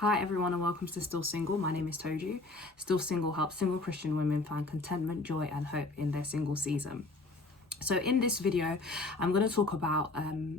Hi everyone and welcome to Still Single. My name is Toju. Still Single helps single Christian women find contentment, joy and hope in their single season. So in this video, I'm going to talk about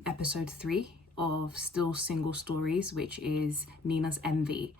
episode 3 of Still Single Stories, which is Nina's Envy.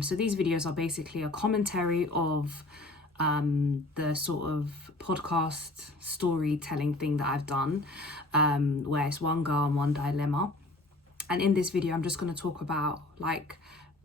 So these videos are basically a commentary of the sort of podcast storytelling thing that I've done, where it's one girl and one dilemma. And in this video, I'm just going to talk about like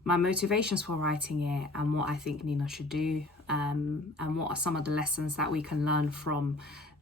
my motivations for writing it and what I think Nina should do, and what are some of the lessons that we can learn from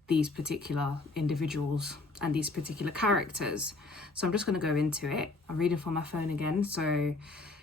these particular individuals and these particular characters. So I'm just going to go into it. I'm reading from my phone again, so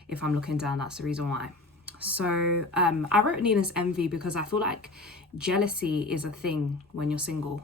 if I'm looking down, that's the reason why. So I wrote Nina's Envy because I feel like jealousy is a thing when you're single.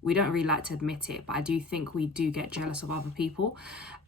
We don't really like to admit it, but I do think we do get jealous of other people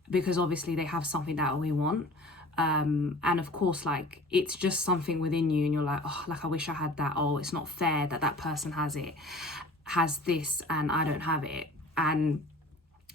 because obviously they have something that we want. And of course, like, it's just something within you and you're like, oh, like I wish I had that. Oh, it's not fair that that person has this and I don't have it. And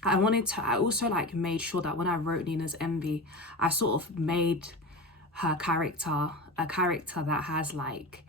I also like made sure that when I wrote Nina's Envy, I sort of made her character a character that has like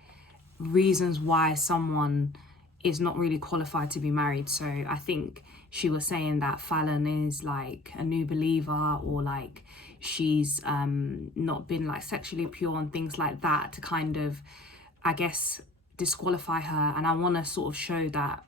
reasons why someone is not really qualified to be married. So I think she was saying that Fallon is like a new believer, or like she's not been like sexually pure and things like that, to kind of, I guess, disqualify her. And I want to sort of show that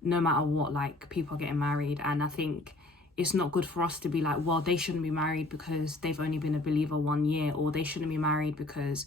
no matter what, like, people are getting married. And I think it's not good for us to be like, well, they shouldn't be married because they've only been a believer 1 year, or they shouldn't be married because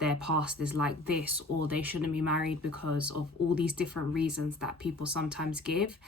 their past is like this, or they shouldn't be married because of all these different reasons that people sometimes give.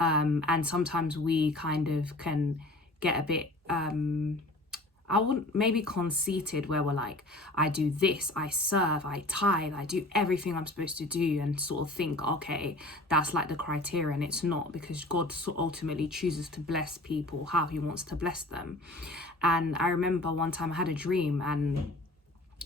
And sometimes we kind of can get a bit, I wouldn't, maybe conceited, where we're like, I do this, I serve, I tithe, I do everything I'm supposed to do, and sort of think, okay, that's like the criteria. And it's not, because God ultimately chooses to bless people how he wants to bless them. And I remember one time I had a dream, and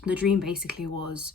the dream basically was,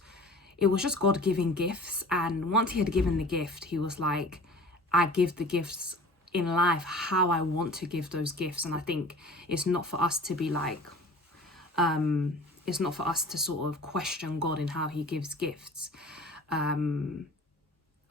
it was just God giving gifts. And once he had given the gift, he was like, I give the gifts in life how I want to give those gifts. And I think it's not for us to be like, it's not for us to sort of question God in how he gives gifts. And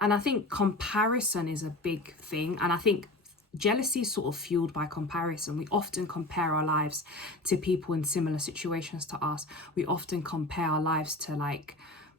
I think comparison is a big thing. And I think jealousy is sort of fueled by comparison. We often compare our lives to people in similar situations to us. We often compare our lives to like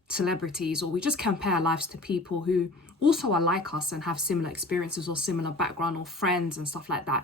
celebrities, or we just compare our lives to people who also are like us and have similar experiences or similar background or friends and stuff like that.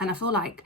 And I feel like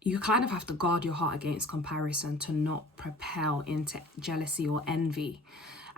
you kind of have to guard your heart against comparison to not propel into jealousy or envy.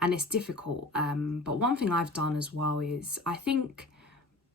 And it's difficult. But one thing I've done as well is, I think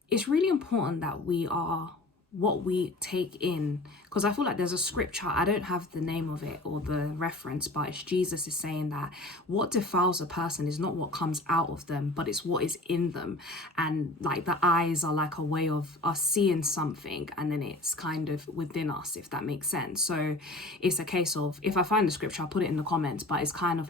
it's really important that we are what we take in, because I feel like there's a scripture, I don't have the name of it or the reference, but it's Jesus is saying that what defiles a person is not what comes out of them, but it's what is in them. And like the eyes are like a way of us seeing something, and then it's kind of within us, if that makes sense. So it's a case of, if I find the scripture, I'll put it in the comments, but it's kind of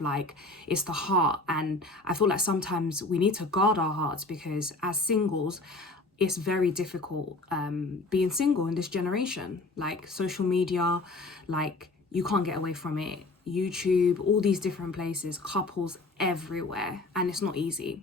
like, it's the heart. And I feel like sometimes we need to guard our hearts, because as singles, it's very difficult being single in this generation. Like social media, like you can't get away from it. YouTube, all these different places, couples everywhere, and it's not easy.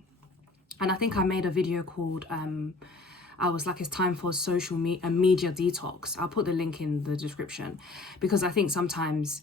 And I think I made a video called, I was like, it's time for a media detox. I'll put the link in the description, because I think sometimes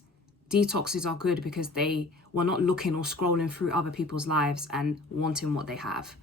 detoxes are good because we're not looking or scrolling through other people's lives and wanting what they have.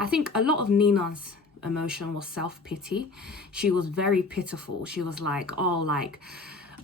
I think a lot of Nina's emotion was self-pity. She was very pitiful. She was like, oh,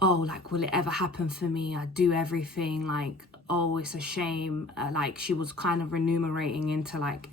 will it ever happen for me? I do everything, like, oh, it's a shame. Like, she was kind of remunerating into like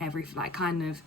kind of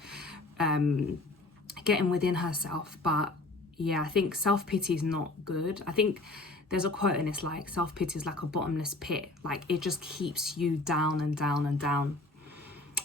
getting within herself. But yeah, I think self-pity is not good. I think there's a quote, and it's like, self-pity is like a bottomless pit. Like, it just keeps you down and down and down.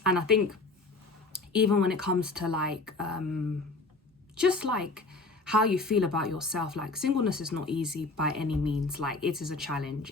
And I think even when it comes to like, just like how you feel about yourself, like singleness is not easy by any means. Like, it is a challenge.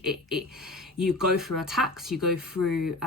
You go through attacks, you go through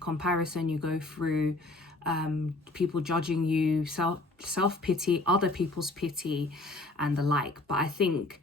comparison, you go through people judging you, self-pity, other people's pity and the like. But I think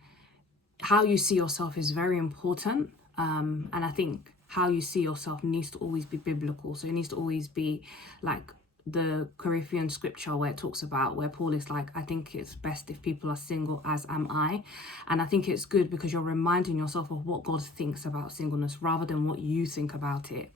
how you see yourself is very important. And I think how you see yourself needs to always be biblical. So it needs to always be like the Corinthian scripture where it talks about, where Paul is like, I think it's best if people are single as am I. And I think it's good because you're reminding yourself of what God thinks about singleness rather than what you think about it.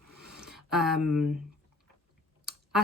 I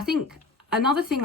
think another thing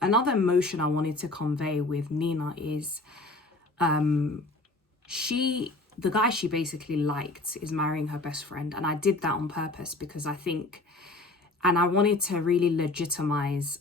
another emotion I wanted to convey with Nina is the guy she basically liked is marrying her best friend. And I did that on purpose because I think, and I wanted to really legitimize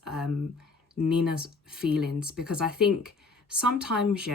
Nina's feelings, because I think sometimes,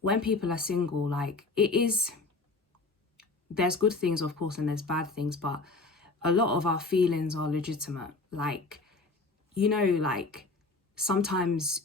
when people are single, like there's good things, of course, and there's bad things, but a lot of our feelings are legitimate. Like, like sometimes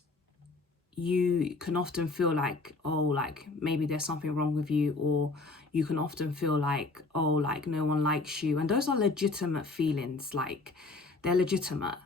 you can often feel like, oh, like maybe there's something wrong with you, or you can often feel like, oh, like no one likes you. And those are legitimate feelings, like they're legitimate.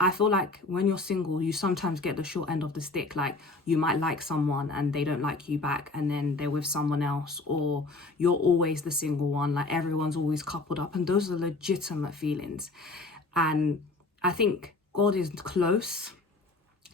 I feel like when you're single, you sometimes get the short end of the stick. Like you might like someone and they don't like you back, and then they're with someone else, or you're always the single one, like everyone's always coupled up, and those are legitimate feelings. And I think God is close.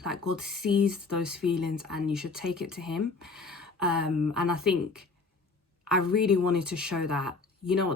Like God sees those feelings and you should take it to him. And I think I really wanted to show that,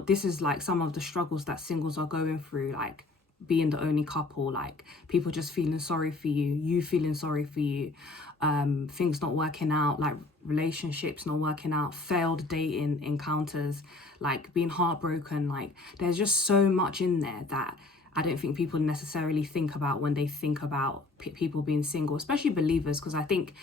this is like some of the struggles that singles are going through, like being the only couple, like people just feeling sorry for you, you feeling sorry for you, things not working out, like relationships not working out, failed dating encounters, like being heartbroken. Like there's just so much in there that I don't think people necessarily think about when they think about people being single, especially believers, because I think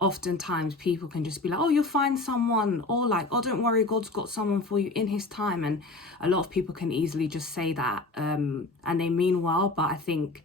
oftentimes people can just be like, oh, you'll find someone, or like, oh, don't worry, God's got someone for you in his time. And a lot of people can easily just say that, and they mean well, but I think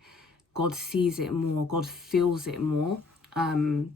God sees it more, God feels it more. And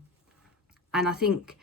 I think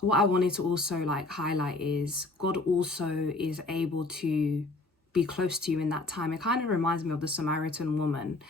what I wanted to also like highlight is God also is able to be close to you in that time. It kind of reminds me of the Samaritan woman,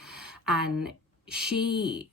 and she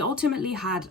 ultimately had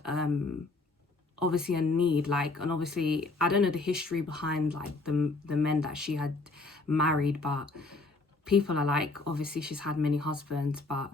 obviously a need, like, and obviously I don't know the history behind like the men that she had married, but people are like, obviously she's had many husbands, but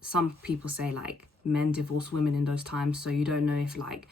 some people say like men divorce women in those times, so you don't know if like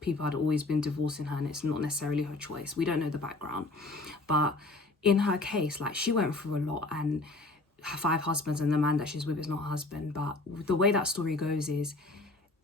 people had always been divorcing her and it's not necessarily her choice. We don't know the background, but in her case, like she went through a lot, and her 5 husbands, and the man that she's with is not her husband. But the way that story goes is,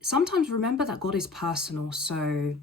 sometimes remember that God is personal. So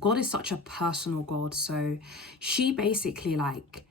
God is such a personal God. So she basically like,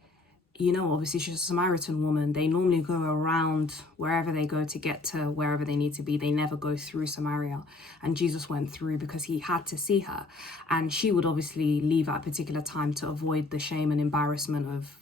obviously she's a Samaritan woman. They normally go around wherever they go to get to wherever they need to be. They never go through Samaria. And Jesus went through because he had to see her. And she would obviously leave at a particular time to avoid the shame and embarrassment of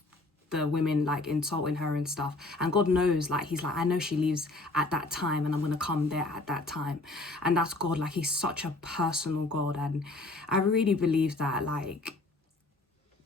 the women like insulting her and stuff. And God knows, like he's like, I know she leaves at that time and I'm gonna come there at that time. And that's God. Like he's such a personal God. And I really believe that, like,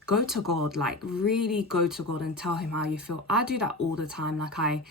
go to God, like really go to God and tell him how you feel. I do that all the time. Like I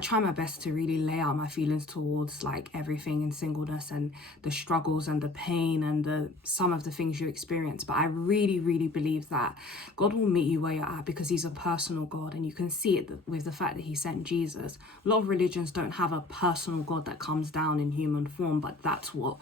try my best to really lay out my feelings towards like everything in singleness, and the struggles and the pain and some of the things you experience. But I really, really believe that God will meet you where you're at, because he's a personal God, and you can see it with the fact that he sent Jesus. A lot of religions don't have a personal God that comes down in human form, but that's what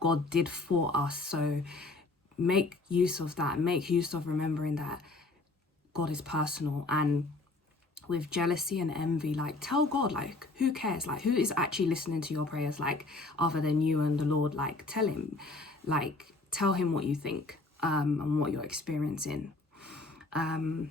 God did for us. So make use of that. Make use of remembering that God is personal. And with jealousy and envy, like tell God, like who cares, like who is actually listening to your prayers, like other than you and the Lord. Like tell him what you think, and what you're experiencing. And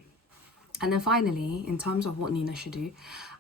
then finally, in terms of what Nina should do,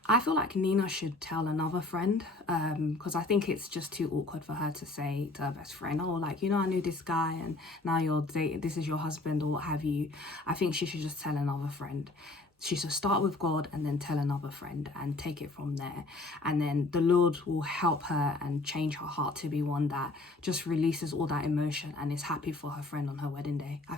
I feel like Nina should tell another friend, because I think it's just too awkward for her to say to her best friend, oh, like, I knew this guy and now you're dating, this is your husband, or what have you. I think she should just tell another friend. She should start with God and then tell another friend and take it from there. And then the Lord will help her and change her heart to be one that just releases all that emotion and is happy for her friend on her wedding day. I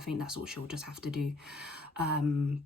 think that's what she'll just have to do.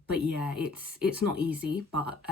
But yeah, it's not easy, but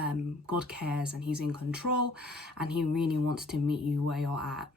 God cares and he's in control, and he really wants to meet you where you're at.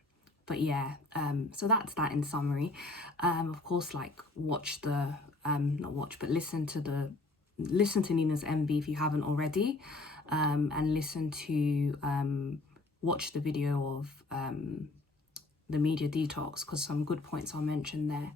But yeah, so that's that in summary. Of course, like watch the not watch, but listen to Nina's MV if you haven't already, and listen to watch the video of the media detox, because some good points are mentioned there.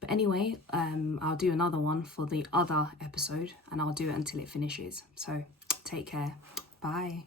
But anyway, I'll do another one for the other episode, and I'll do it until it finishes. So take care. Bye.